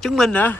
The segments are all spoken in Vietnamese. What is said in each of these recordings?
chứng minh hả?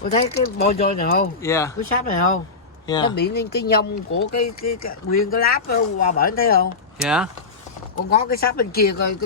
Tôi thấy cái bôi trôi này không? Yeah. Cái sáp này không? Yeah. Nó bị cái nhông của cái nguyên cái láp đó qua bển thấy không? Yeah. Con có cái sáp bên kia coi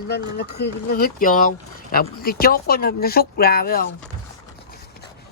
nó hít vô không? Làm cái chốt đó, nó xúc ra phải không?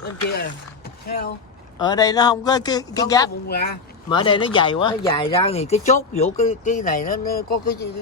Bên kia này, thấy không? Ở đây nó không có cái gap ra. mà ở đây nó dày quá. Nó dài ra thì cái chốt vụ cái này nó có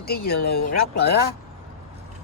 cái gì là lóc lại á.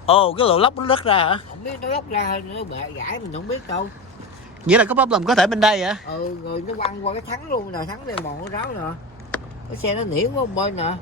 Ồ, cái lỗ lóc nó rớt ra hả? Không biết nó lóc ra hay nó bẹ gãi mình không biết đâu. Nghĩa là có problem có thể bên đây hả? Rồi nó quăng qua cái thắng luôn nè, thắng đây mòn nó ráo nè. Cái xe nó niễn qua một bên nè.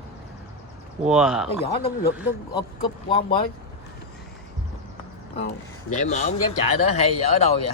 Wow. Cái vỏ nó rụt nó úp cúp qua một bên. Vậy mà ông dám chạy đó hay ở đâu vậy?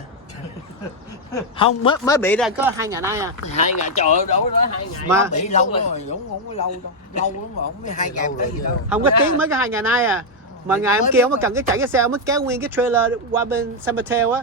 Không, mới bị ra có 2 ngày nay à. 2 ngày trời ơi, đâu đó 2 ngày. Mà Bị lâu rồi, Dũng không có lâu đâu. Lâu lắm mà không biết 2 ngày tới gì đâu. không có tiếng mới có 2 ngày nay à. Mà ngày hôm kia ông mới cần cái chạy cái xe ông mới kéo nguyên cái trailer qua bên San Mateo á.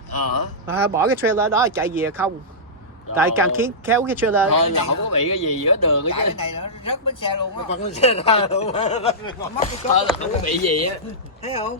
Bỏ cái trailer đó chạy về không. Tại càng khiến kéo cái trailer. Thôi là không có bị cái gì giữa đường Cái chứ. này nó rớt bánh xe luôn á. Mất cái xe ra luôn á. Mất cái Thôi là chốt. không có bị gì á. Thấy không?